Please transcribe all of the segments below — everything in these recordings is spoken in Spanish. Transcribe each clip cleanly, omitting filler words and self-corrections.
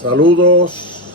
Saludos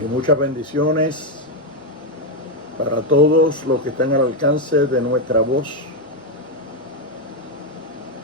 y muchas bendiciones para todos los que están al alcance de nuestra voz.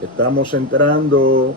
Estamos entrando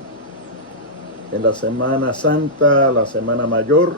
en la Semana Santa, la Semana Mayor,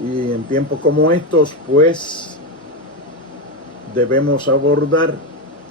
y en tiempos como estos, pues, debemos abordar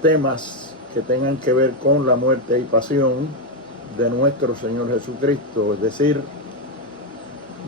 temas que tengan que ver con la muerte y pasión de nuestro Señor Jesucristo, es decir,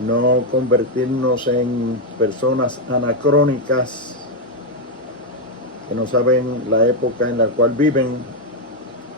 no convertirnos en personas anacrónicas que no saben la época en la cual viven,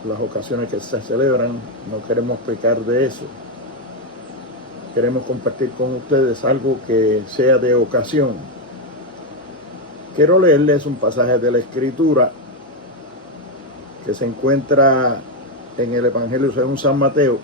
las ocasiones que se celebran. No queremos pecar de eso. Queremos compartir con ustedes algo que sea de ocasión. Quiero leerles un pasaje de la Escritura que se encuentra en el Evangelio según San Mateo,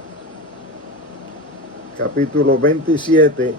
capítulo 27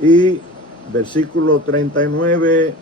y versículo 39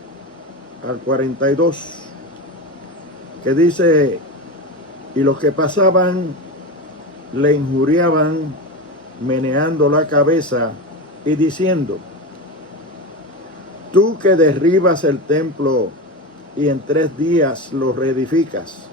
al 42, que dice: y los que pasaban le injuriaban, meneando la cabeza y diciendo: tú que derribas el templo y en 3 días lo reedificas,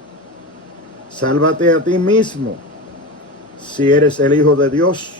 sálvate a ti mismo. Si eres el Hijo de Dios,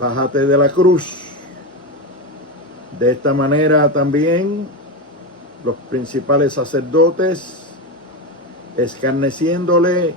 bájate de la cruz. De esta manera también los principales sacerdotes, escarneciéndole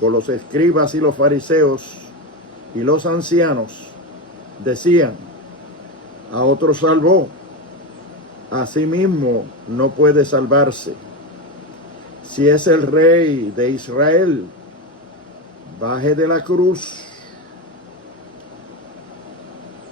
con los escribas y los fariseos y los ancianos, decían: a otro salvó, a sí mismo no puede salvarse. Si es el Rey de Israel, baje de la cruz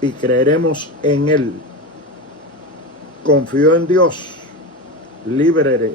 y creeremos en él. Confío en Dios, líbrele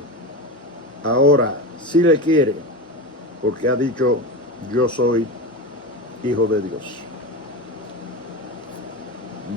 ahora si le quiere, porque ha dicho: yo soy Hijo de Dios.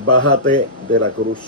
Bájate de la cruz.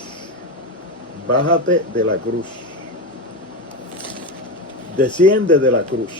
Bájate de la cruz. Desciende de la cruz.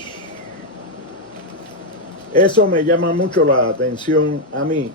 Eso me llama mucho la atención a mí.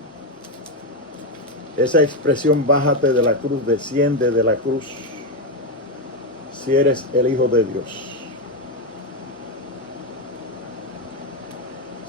Esa expresión: bájate de la cruz, desciende de la cruz, si eres el Hijo de Dios.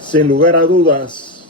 Sin lugar a dudas,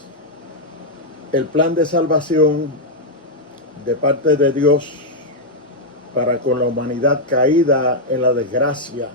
el plan de salvación de parte de Dios para con la humanidad caída en la desgracia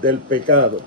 del pecado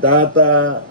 data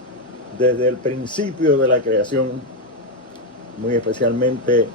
desde el principio de la creación, muy especialmente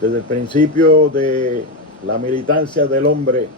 desde el principio de la militancia del hombre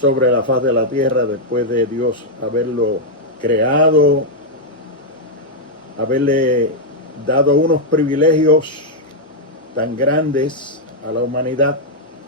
sobre la faz de la tierra, después de Dios haberlo creado, haberle dado unos privilegios tan grandes a la humanidad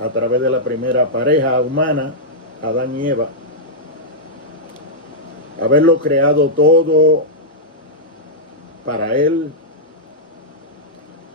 a través de la primera pareja humana, Adán y Eva, haberlo creado todo para él,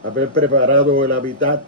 haber preparado el hábitat,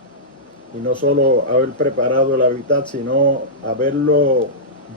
y no solo haber preparado el hábitat, sino haberlo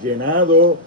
llenado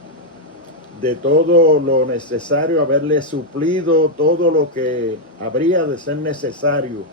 de todo lo necesario, haberle suplido todo lo que habría de ser necesario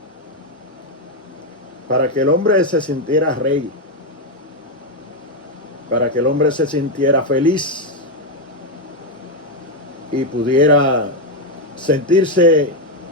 para que el hombre se sintiera rey, para que el hombre se sintiera feliz y pudiera sentirse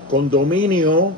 con dominio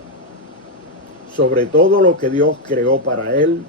sobre todo lo que Dios creó para él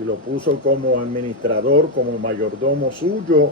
y lo puso como administrador, como mayordomo suyo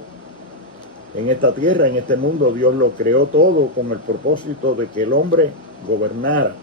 en esta tierra, en este mundo. Dios lo creó todo con el propósito de que el hombre gobernara,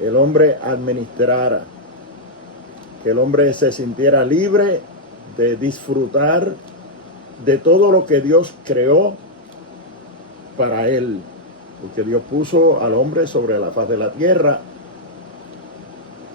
el hombre administrara, que el hombre se sintiera libre de disfrutar de todo lo que Dios creó para él, porque Dios puso al hombre sobre la faz de la tierra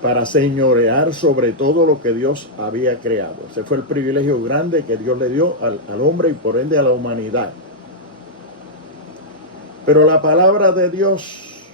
para señorear sobre todo lo que Dios había creado. Ese fue el privilegio grande que Dios le dio al hombre y por ende a la humanidad. Pero la palabra de Dios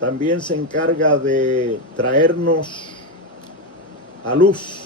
también se encarga de traernos a luz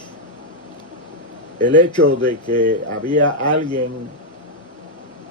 el hecho de que había alguien,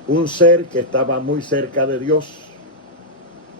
un ser que estaba muy cerca de Dios,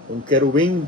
un querubín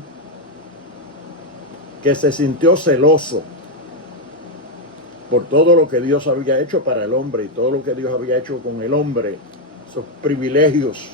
que se sintió celoso por todo lo que Dios había hecho para el hombre y todo lo que Dios había hecho con el hombre, esos privilegios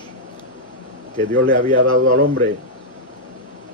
que Dios le había dado al hombre.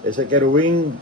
Ese querubín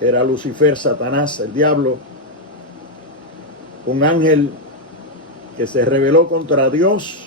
era Lucifer, Satanás, el diablo, un ángel que se rebeló contra Dios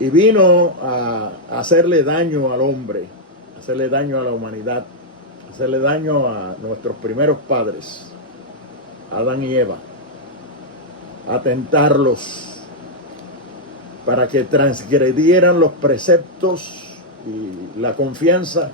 y vino a hacerle daño al hombre, hacerle daño a la humanidad, hacerle daño a nuestros primeros padres, Adán y Eva, a tentarlos para que transgredieran los preceptos y la confianza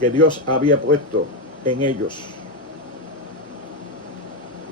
que Dios había puesto en ellos.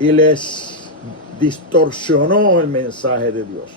Y les distorsionó el mensaje de Dios.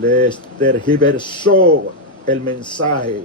Les tergiversó el mensaje,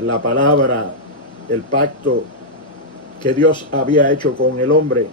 la palabra, el pacto que Dios había hecho con el hombre,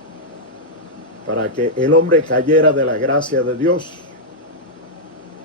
para que el hombre cayera de la gracia de Dios,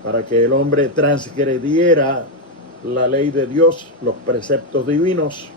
para que el hombre transgrediera la ley de Dios, los preceptos divinos,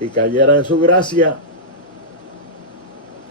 y cayera de su gracia,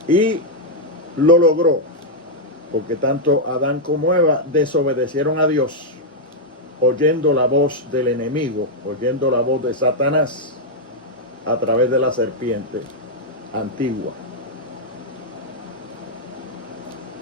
y lo logró, porque tanto Adán como Eva desobedecieron a Dios, oyendo la voz del enemigo, oyendo la voz de Satanás a través de la serpiente antigua.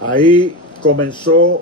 Ahí comenzó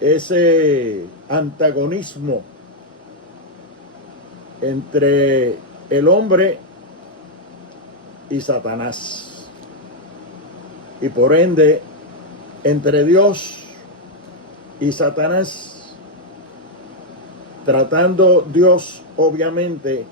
ese antagonismo entre el hombre y Satanás, y por ende entre Dios y Satanás, tratando Dios obviamente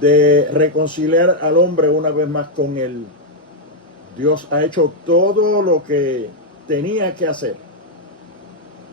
de reconciliar al hombre una vez más con él. Dios ha hecho todo lo que tenía que hacer,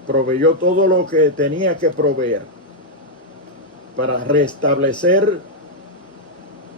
proveyó todo lo que tenía que proveer para restablecer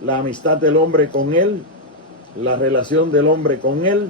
la amistad del hombre con él, la relación del hombre con él,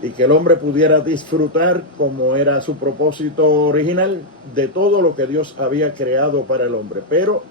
y que el hombre pudiera disfrutar, como era su propósito original, de todo lo que Dios había creado para el hombre. Pero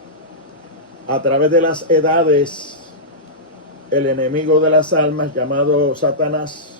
a través de las edades, el enemigo de las almas, llamado Satanás,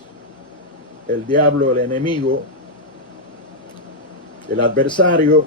el diablo, el enemigo, el adversario,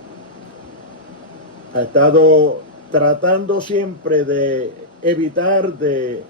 ha estado tratando siempre de evitar, de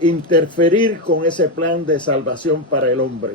interferir con ese plan de salvación para el hombre,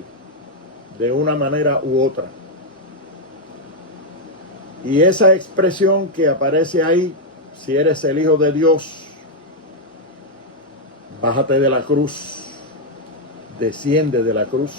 de una manera u otra. Y esa expresión que aparece ahí, si eres el Hijo de Dios, bájate de la cruz, desciende de la cruz,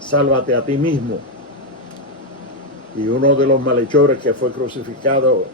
sálvate a ti mismo. Y uno de los malhechores que fue crucificado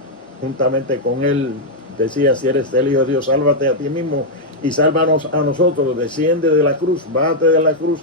juntamente con él decía: si eres el Hijo de Dios, sálvate a ti mismo y sálvanos a nosotros. Desciende de la cruz, bájate de la cruz.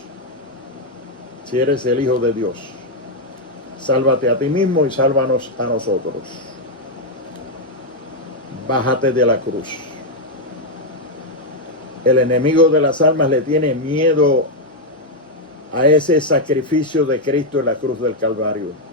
Si eres el Hijo de Dios, sálvate a ti mismo y sálvanos a nosotros. Bájate de la cruz. El enemigo de las almas le tiene miedo a ese sacrificio de Cristo en la cruz del Calvario.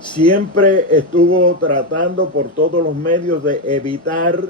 Siempre estuvo tratando por todos los medios de evitar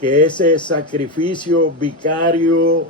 que ese sacrificio vicario,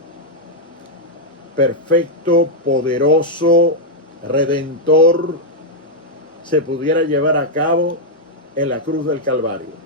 perfecto, poderoso, redentor, se pudiera llevar a cabo en la cruz del Calvario.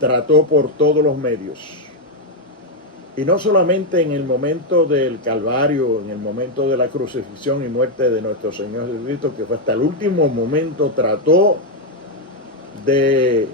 Trató por todos los medios. Y no solamente en el momento del Calvario, en el momento de la crucifixión y muerte de nuestro Señor Jesucristo, que fue hasta el último momento, trató de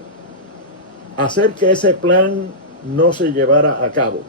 hacer que ese plan no se llevara a cabo,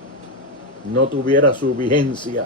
no tuviera su vigencia,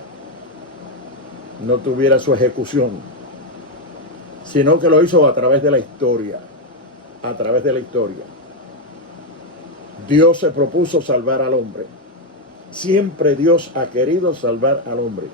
no tuviera su ejecución, sino que lo hizo a través de la historia, a través de la historia. Dios se propuso salvar al hombre. Siempre Dios ha querido salvar al hombre.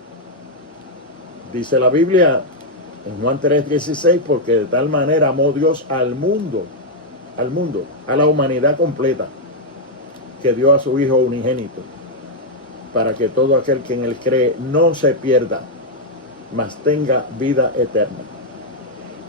Dice la Biblia en Juan 3:16, porque de tal manera amó Dios al mundo, a la humanidad completa, que dio a su Hijo unigénito, para que todo aquel que en él cree no se pierda, mas tenga vida eterna.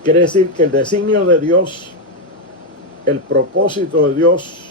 Quiere decir que el designio de Dios, el propósito de Dios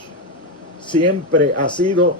siempre ha sido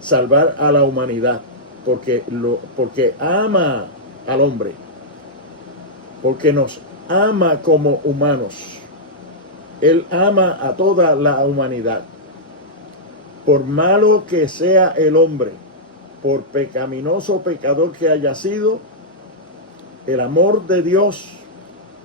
salvar a la humanidad, porque ama al hombre, porque nos ama como humanos. Él ama a toda la humanidad. Por malo que sea el hombre, por pecaminoso pecador que haya sido, el amor de Dios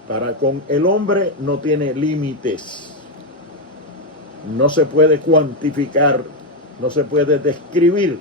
para con el hombre no tiene límites. No se puede cuantificar, no se puede describir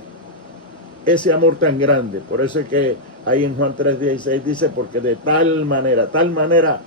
ese amor tan grande. Por eso es que ahí en Juan 3:16 dice, porque de tal manera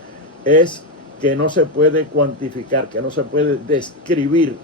es que no se puede cuantificar, que no se puede describir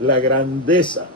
la grandeza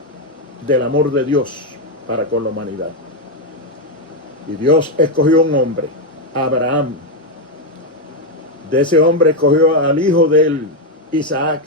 del amor de Dios para con la humanidad. Y Dios escogió un hombre, Abraham. De ese hombre escogió al hijo de él, Isaac.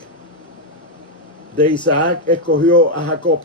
De Isaac escogió a Jacob.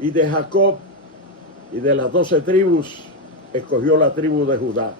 Y de Jacob y de las 12 tribus escogió la tribu de Judá.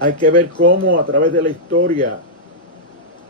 Hay que ver cómo a través de la historia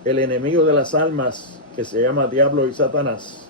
el enemigo de las almas, que se llama Diablo y Satanás,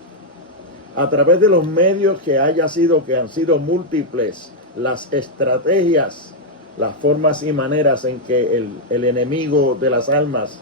a través de los medios que han sido múltiples, las estrategias, las formas y maneras en que el enemigo de las almas,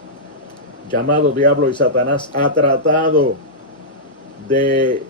llamado Diablo y Satanás, ha tratado de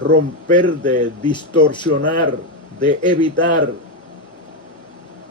romper, de distorsionar, de evitar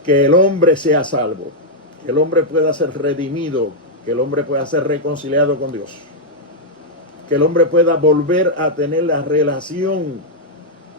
que el hombre sea salvo, que el hombre pueda ser redimido, que el hombre pueda ser reconciliado con Dios, que el hombre pueda volver a tener la relación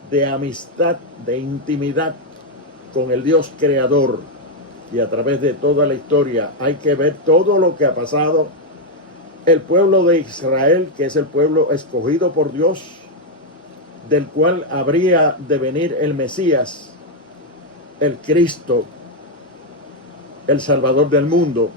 de amistad, de intimidad con el Dios creador. Y a través de toda la historia hay que ver todo lo que ha pasado. El pueblo de Israel, que es el pueblo escogido por Dios, del cual habría de venir el Mesías, el Cristo, el Salvador del mundo,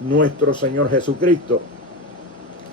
nuestro Señor Jesucristo.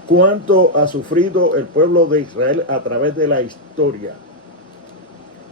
Cuánto ha sufrido el pueblo de Israel a través de la historia.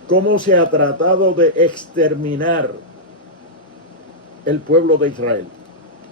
Cómo se ha tratado de exterminar el pueblo de Israel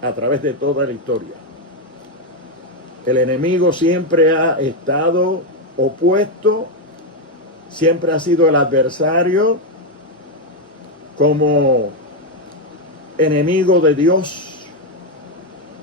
a través de toda la historia. El enemigo siempre ha estado opuesto, siempre ha sido el adversario, como enemigo de Dios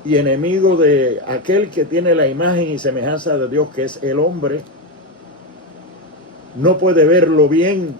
y enemigo de aquel que tiene la imagen y semejanza de Dios, que es el hombre. No puede verlo bien,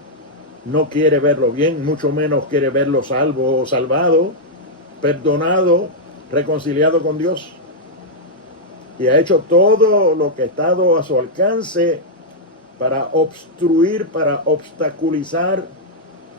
no quiere verlo bien, mucho menos quiere verlo salvo o salvado, perdonado, reconciliado con Dios. Y ha hecho todo lo que ha estado a su alcance para obstruir, para obstaculizar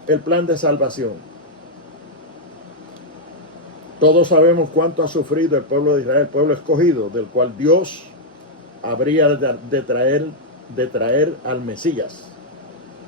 el plan de salvación. Todos sabemos cuánto ha sufrido el pueblo de Israel, el pueblo escogido, del cual Dios habría de traer al Mesías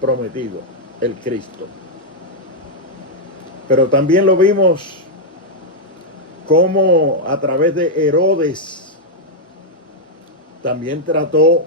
prometido, el Cristo. Pero también lo vimos cómo a través de Herodes también trató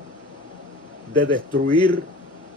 de destruir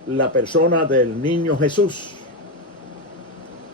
la persona del niño Jesús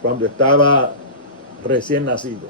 cuando estaba recién nacido,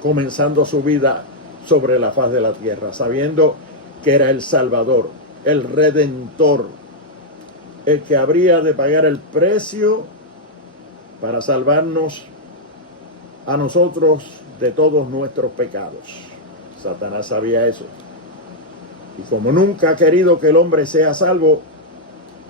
comenzando su vida sobre la faz de la tierra, sabiendo que era el Salvador, el Redentor, el que habría de pagar el precio para salvarnos a nosotros de todos nuestros pecados. Satanás sabía eso. Y como nunca ha querido que el hombre sea salvo,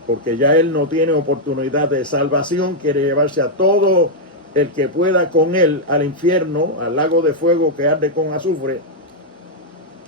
porque ya él no tiene oportunidad de salvación, quiere llevarse a todo el que pueda con él al infierno, al lago de fuego que arde con azufre.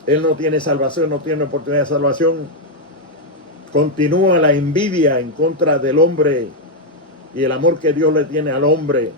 Él no tiene salvación, no tiene oportunidad de salvación. Continúa la envidia en contra del hombre y el amor que Dios le tiene al hombre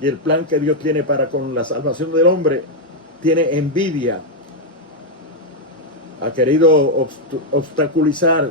y el plan que Dios tiene para con la salvación del hombre. Tiene envidia. Ha querido obstaculizar,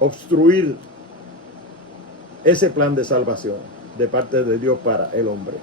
obstruir ese plan de salvación de parte de Dios para el hombre.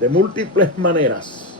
De múltiples maneras,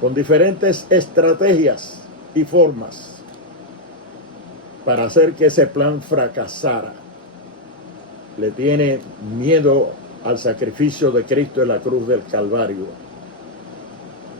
con diferentes estrategias y formas, para hacer que ese plan fracasara. le tiene miedo al sacrificio de Cristo en la cruz del Calvario,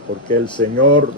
porque el Señor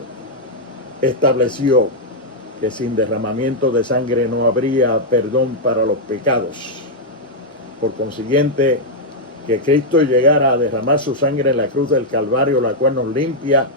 estableció que sin derramamiento de sangre no habría perdón para los pecados. Por consiguiente, que Cristo llegara a derramar su sangre en la cruz del Calvario, la cual nos limpia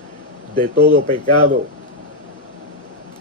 de todo pecado,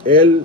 Él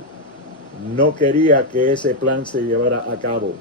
no quería que ese plan se llevara a cabo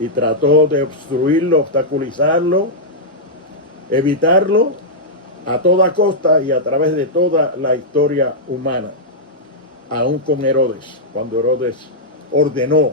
y trató de obstruirlo, obstaculizarlo, evitarlo a toda costa y a través de toda la historia humana, aún con Herodes, cuando Herodes ordenó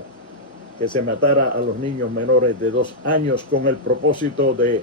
que se matara a los niños menores de 2 años con el propósito de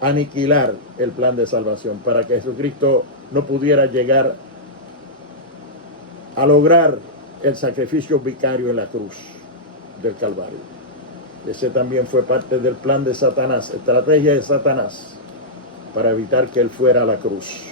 aniquilar el plan de salvación, para que Jesucristo no pudiera llegar a lograr el sacrificio vicario en la cruz del Calvario. Ese también fue parte del plan de Satanás, estrategia de Satanás, para evitar que él fuera a la cruz,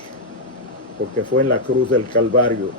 porque fue en la cruz del Calvario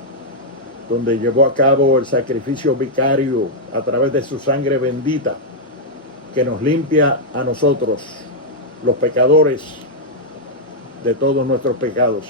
donde llevó a cabo el sacrificio vicario a través de su sangre bendita, que nos limpia a nosotros, los pecadores, de todos nuestros pecados,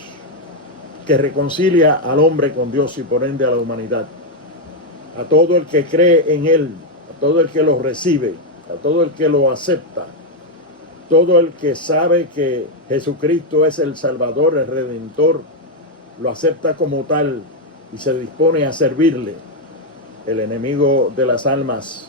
que reconcilia al hombre con Dios y por ende a la humanidad. A todo el que cree en Él, a todo el que lo recibe, a todo el que lo acepta, todo el que sabe que Jesucristo es el Salvador, el Redentor, lo acepta como tal y se dispone a servirle. El enemigo de las almas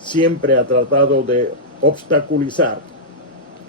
siempre ha tratado de obstaculizar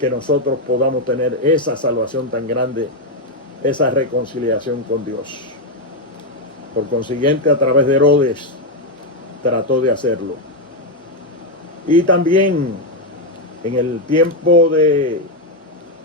que nosotros podamos tener esa salvación tan grande, esa reconciliación con Dios. Por consiguiente, a través de Herodes trató de hacerlo. Y también en el tiempo de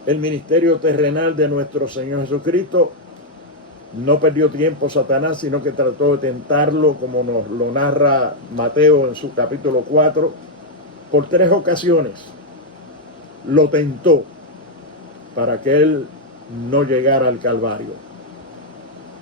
el ministerio terrenal de nuestro Señor Jesucristo, no perdió tiempo Satanás, sino que trató de tentarlo, como nos lo narra Mateo en su capítulo 4, por 3 ocasiones. Lo tentó para que él no llegara al Calvario.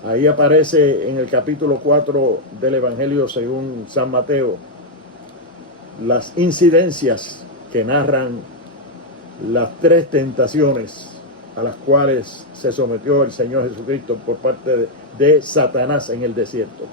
Ahí aparece en el capítulo 4 del Evangelio según San Mateo las incidencias que narran las 3 tentaciones a las cuales se sometió el Señor Jesucristo por parte de Satanás en el desierto.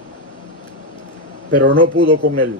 Pero no pudo con él.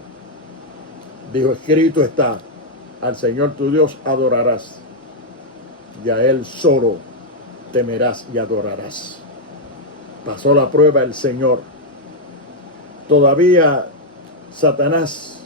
Dijo: escrito está, al Señor tu Dios adorarás, y a Él solo temerás y adorarás. Pasó la prueba el Señor. Todavía Satanás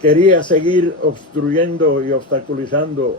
quería seguir obstruyendo y obstaculizando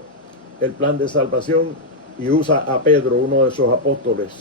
el plan de salvación y usa a Pedro, uno de sus apóstoles.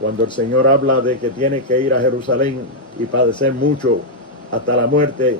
Cuando el Señor habla de que tiene que ir a Jerusalén y padecer mucho hasta la muerte,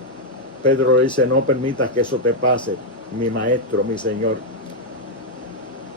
Pedro le dice: no permitas que eso te pase, mi maestro, mi Señor.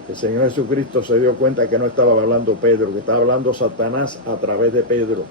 El Señor Jesucristo se dio cuenta que no estaba hablando Pedro, que estaba hablando Satanás a través de Pedro.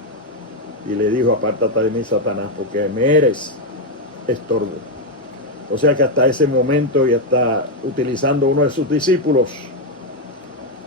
Y le dijo: apártate de mí, Satanás, porque me eres estorbo. O sea que hasta ese momento, y hasta utilizando uno de sus discípulos,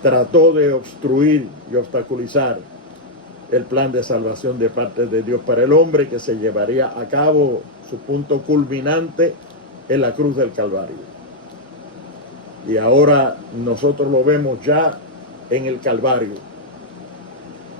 trató de obstruir y obstaculizar el plan de salvación de parte de Dios para el hombre, que se llevaría a cabo su punto culminante en la cruz del Calvario. Y ahora nosotros lo vemos ya en el Calvario.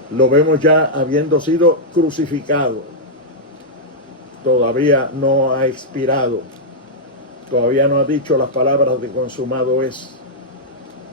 Lo vemos ya habiendo sido crucificado. Todavía no ha expirado. Todavía no ha dicho las palabras de consumado es,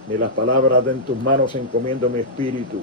ni las palabras de en tus manos encomiendo mi espíritu.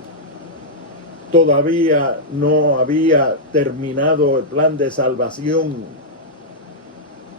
Todavía no había terminado el plan de salvación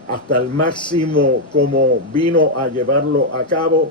hasta el máximo como vino a llevarlo a cabo,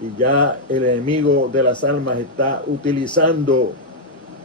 y ya el enemigo de las almas está utilizando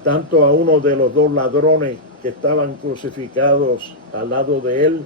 tanto a uno de los 2 ladrones que estaban crucificados al lado de él,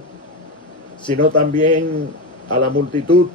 sino también a la multitud,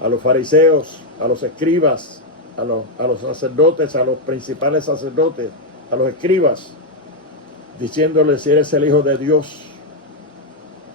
a los fariseos, a los escribas, a los sacerdotes, a los principales sacerdotes, a los escribas, diciéndoles: si eres el Hijo de Dios,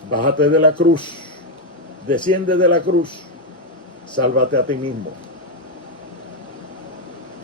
bájate de la cruz, desciende de la cruz, sálvate a ti mismo.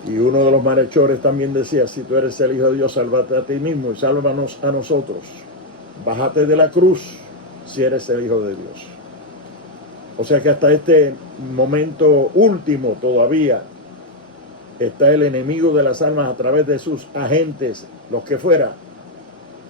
Y uno de los malhechores también decía: si tú eres el Hijo de Dios, sálvate a ti mismo y sálvanos a nosotros. Bájate de la cruz, si eres el Hijo de Dios. O sea que hasta este momento último todavía está el enemigo de las almas a través de sus agentes, los que fuera,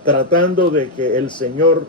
tratando de que el Señor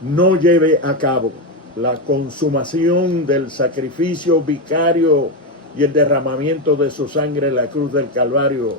no lleve a cabo la consumación del sacrificio vicario y el derramamiento de su sangre en la cruz del Calvario,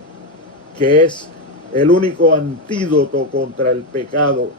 que es el único antídoto contra el pecado.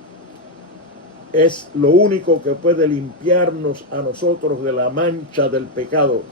Es lo único que puede limpiarnos a nosotros de la mancha del pecado.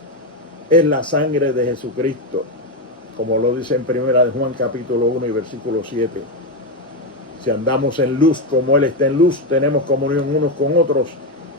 Es la sangre de Jesucristo, como lo dice en Primera de Juan capítulo 1 y versículo 7. Si andamos en luz como Él está en luz, tenemos comunión unos con otros,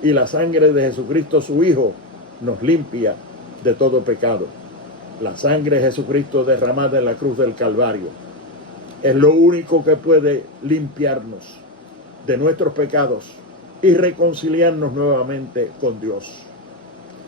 y la sangre de Jesucristo, su Hijo, nos limpia de todo pecado. La sangre de Jesucristo derramada en la cruz del Calvario es lo único que puede limpiarnos de nuestros pecados y reconciliarnos nuevamente con Dios.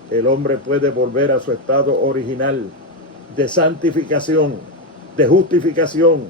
El hombre puede volver a su estado original de santificación, de justificación,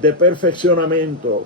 de perfeccionamiento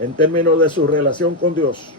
en términos de su relación con Dios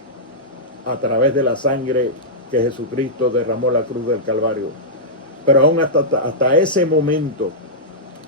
a través de la sangre que Jesucristo derramó en la cruz del Calvario. Pero aún hasta ese momento,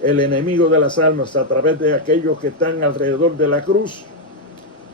el enemigo de las almas, a través de aquellos que están alrededor de la cruz,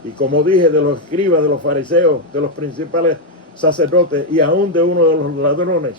y como dije, de los escribas, de los fariseos, de los principales sacerdotes y aún de uno de los ladrones,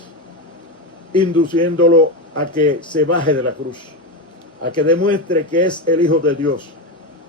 induciéndolo a que se baje de la cruz, a que demuestre que es el Hijo de Dios.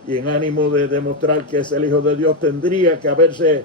Y en ánimo de demostrar que es el Hijo de Dios, tendría que haberse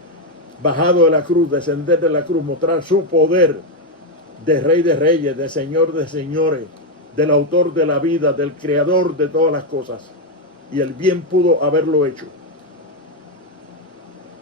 bajado de la cruz, descender de la cruz, mostrar su poder de Rey de Reyes, de Señor de Señores, del Autor de la vida, del Creador de todas las cosas. Y él bien pudo haberlo hecho.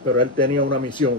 Pero él tenía una misión,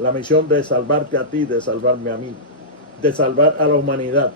la misión de salvarte a ti, de salvarme a mí, de salvar a la humanidad,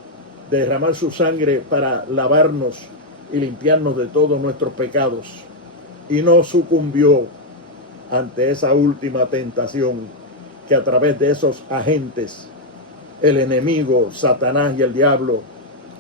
de derramar su sangre para lavarnos y limpiarnos de todos nuestros pecados. Y no sucumbió ante esa última tentación que a través de esos agentes, el enemigo, Satanás y el diablo,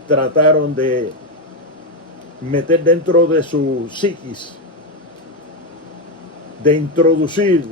trataron de meter dentro de su psiquis, de introducir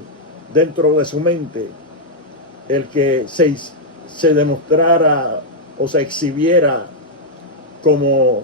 dentro de su mente el que se demostrara o se exhibiera como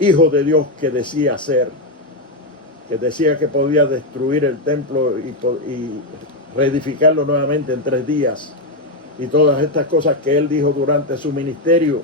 hijo de Dios que decía ser, que decía que podía destruir el templo y reedificarlo nuevamente en 3 días, y todas estas cosas que él dijo durante su ministerio,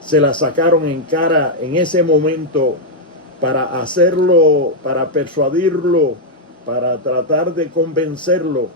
se las sacaron en cara en ese momento para hacerlo, para persuadirlo, para tratar de convencerlo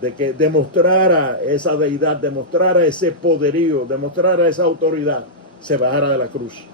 de que demostrara esa deidad, demostrara ese poderío, demostrara esa autoridad, se bajara de la cruz.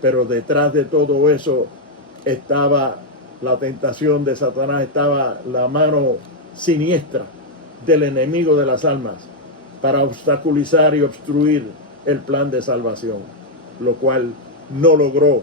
Pero detrás de todo eso estaba la tentación de Satanás, estaba la mano siniestra del enemigo de las almas para obstaculizar y obstruir el plan de salvación, lo cual no logró.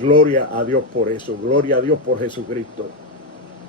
Gloria a Dios por eso, gloria a Dios por Jesucristo.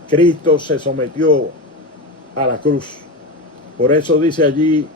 Cristo se sometió a la cruz. Por eso dice allí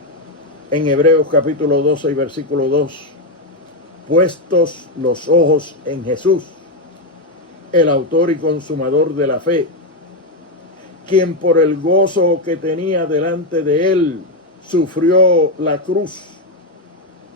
en Hebreos capítulo 12 y versículo 2, puestos los ojos en Jesús, el autor y consumador de la fe, quien por el gozo que tenía delante de él sufrió la cruz,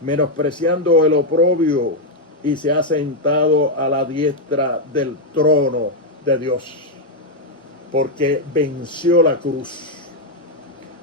menospreciando el oprobio, y se ha sentado a la diestra del trono de Dios. Porque venció la cruz,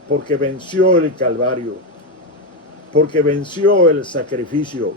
porque venció el Calvario, porque venció el sacrificio,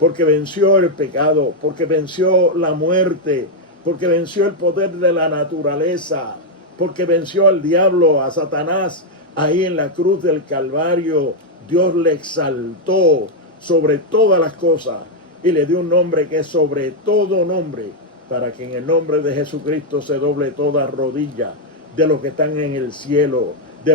porque venció el pecado, porque venció la muerte, porque venció el poder de la naturaleza, porque venció al diablo, a Satanás, ahí en la cruz del Calvario. Dios le exaltó sobre todas las cosas y le dio un nombre que es sobre todo nombre, para que en el nombre de Jesucristo se doble toda rodilla de los que están en el cielo, de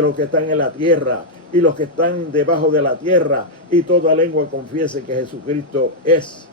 los que están en la tierra y los que están debajo de la tierra, y toda lengua confiese que Jesucristo es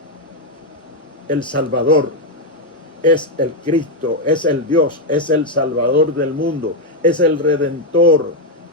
el Salvador, es el Cristo, es el Dios, es el Salvador del mundo, es el Redentor.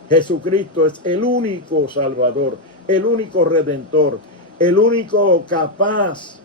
Jesucristo es el único Salvador, el único Redentor, el único capaz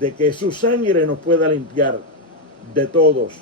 de que su sangre nos pueda limpiar de todos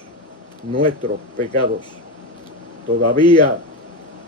nuestros pecados. Todavía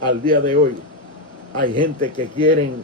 al día de hoy hay gente que quieren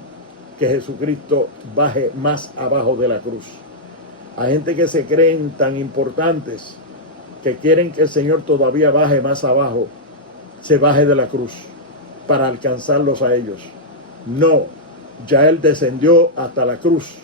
que Jesucristo baje más abajo de la cruz. Hay gente que se creen tan importantes que quieren que el Señor todavía baje más abajo, se baje de la cruz para alcanzarlos a ellos. No, ya Él descendió hasta la cruz.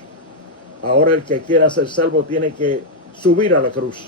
Ahora el que quiera ser salvo tiene que subir a la cruz,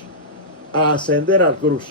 a ascender a la cruz,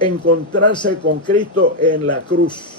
encontrarse con Cristo en la cruz.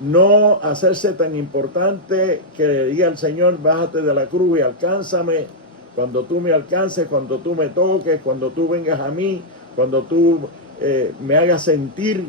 No hacerse tan importante que le diga al Señor, bájate de la cruz y alcánzame. Cuando tú me alcances, cuando tú me toques, cuando tú vengas a mí, cuando tú me hagas sentir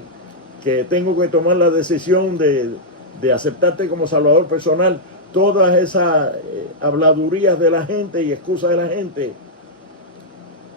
que tengo que tomar la decisión de aceptarte como Salvador personal. Todas esas habladurías de la gente y excusas de la gente,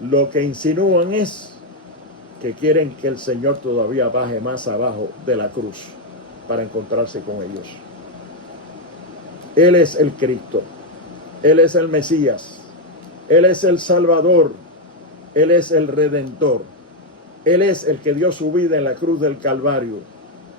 lo que insinúan es que quieren que el Señor todavía baje más abajo de la cruz para encontrarse con ellos. Él es el Cristo, Él es el Mesías, Él es el Salvador, Él es el Redentor, Él es el que dio su vida en la cruz del Calvario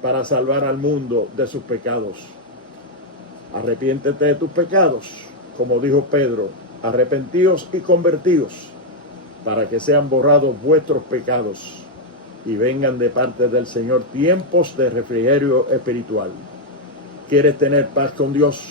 para salvar al mundo de sus pecados. Arrepiéntete de tus pecados, como dijo Pedro, arrepentíos y convertíos, para que sean borrados vuestros pecados y vengan de parte del Señor tiempos de refrigerio espiritual. ¿Quieres tener paz con Dios?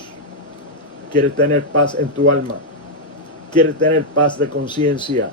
¿Quieres tener paz en tu alma? ¿Quieres tener paz de conciencia?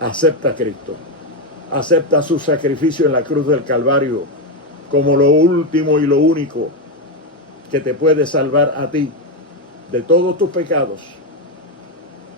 Acepta a Cristo. Acepta su sacrificio en la cruz del Calvario como lo último y lo único que te puede salvar a ti de todos tus pecados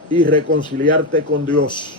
y reconciliarte con Dios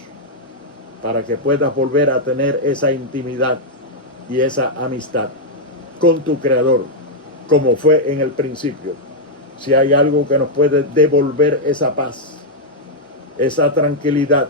para que puedas volver a tener esa intimidad y esa amistad con tu Creador como fue en el principio. Si hay algo que nos puede devolver esa paz, esa tranquilidad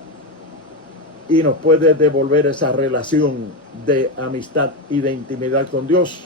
y nos puede devolver esa relación de amistad y de intimidad con Dios,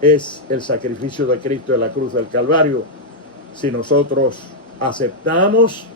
es el sacrificio de Cristo en la cruz del Calvario. Si nosotros aceptamos,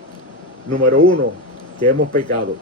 número uno, que hemos pecado,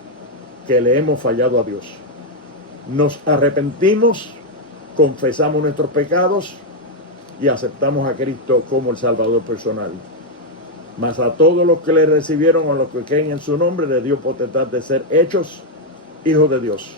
que le hemos fallado a Dios, nos arrepentimos, confesamos nuestros pecados y aceptamos a Cristo como el Salvador personal. Mas a todos los que le recibieron, a los que creen en su nombre, le dio potestad de ser hechos hijos de Dios.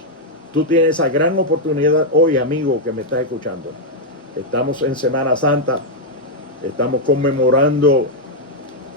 Tú tienes esa gran oportunidad hoy, amigo, que me estás escuchando. Estamos en Semana Santa, estamos conmemorando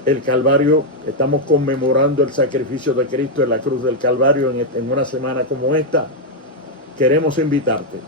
el Calvario, estamos conmemorando el sacrificio de Cristo en la cruz del Calvario en una semana como esta. Queremos invitarte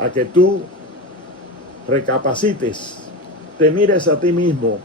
a que tú recapacites, te mires a ti mismo,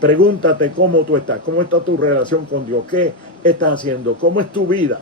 pregúntate cómo tú estás, cómo está tu relación con Dios, qué estás haciendo, cómo es tu vida,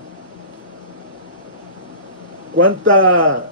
cuánta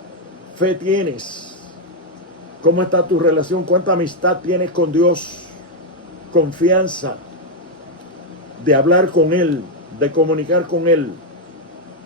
fe tienes, cómo está tu relación, cuánta amistad tienes con Dios, confianza de hablar con Él, de comunicar con Él.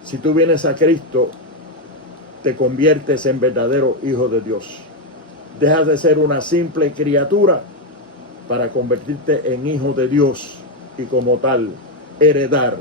Si tú vienes a Cristo, te conviertes en verdadero hijo de Dios. Dejas de ser una simple criatura para convertirte en hijo de Dios y como tal heredar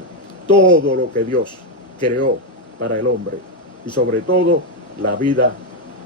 todo lo que Dios creó para el hombre y sobre todo la vida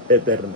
eterna.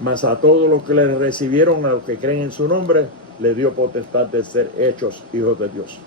Mas a todos los que le recibieron, a los que creen en su nombre, le dio potestad de ser hechos hijos de Dios.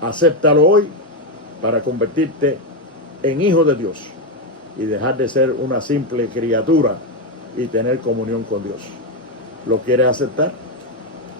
Acéptalo hoy para convertirte en hijo de Dios y dejar de ser una simple criatura y tener comunión con Dios. ¿Lo quieres aceptar?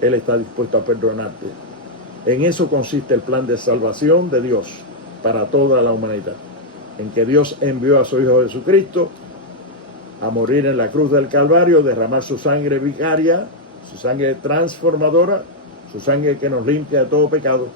Él está dispuesto a perdonarte. En eso consiste el plan de salvación de Dios para toda la humanidad, en que Dios envió a su Hijo Jesucristo a morir en la cruz del Calvario, derramar su sangre vicaria, su sangre transformadora, su sangre que nos limpia de todo pecado,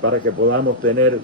para que podamos tener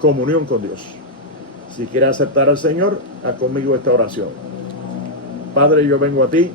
comunión con Dios. Si quieres aceptar al Señor, haz conmigo esta oración. Padre, yo vengo a ti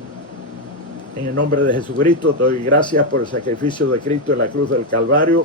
en el nombre de Jesucristo. Te doy gracias por el sacrificio de Cristo en la cruz del Calvario,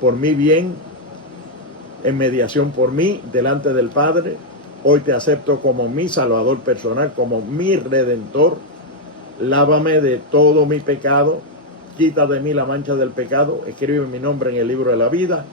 por mi bien, en mediación por mí, delante del Padre. Hoy te acepto como mi Salvador personal, como mi Redentor. Lávame de todo mi pecado, quita de mí la mancha del pecado, escribe mi nombre en el libro de la vida.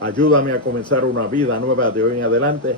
Ayúdame a comenzar una vida nueva de hoy en adelante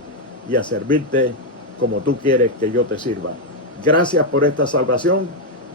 y a servirte como tú quieres que yo te sirva. Gracias por esta salvación,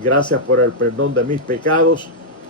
gracias por el perdón de mis pecados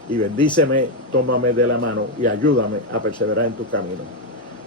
y bendíceme, tómame de la mano y ayúdame a perseverar en tu camino.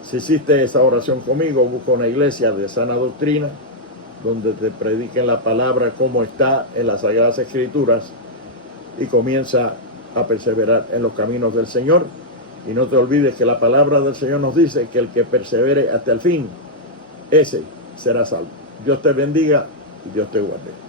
Si hiciste esa oración conmigo, busca una iglesia de sana doctrina donde te prediquen la palabra como está en las Sagradas Escrituras y comienza a perseverar en los caminos del Señor. Y no te olvides que la palabra del Señor nos dice que el que persevere hasta el fin, ese será salvo. Dios te bendiga y Dios te guarde.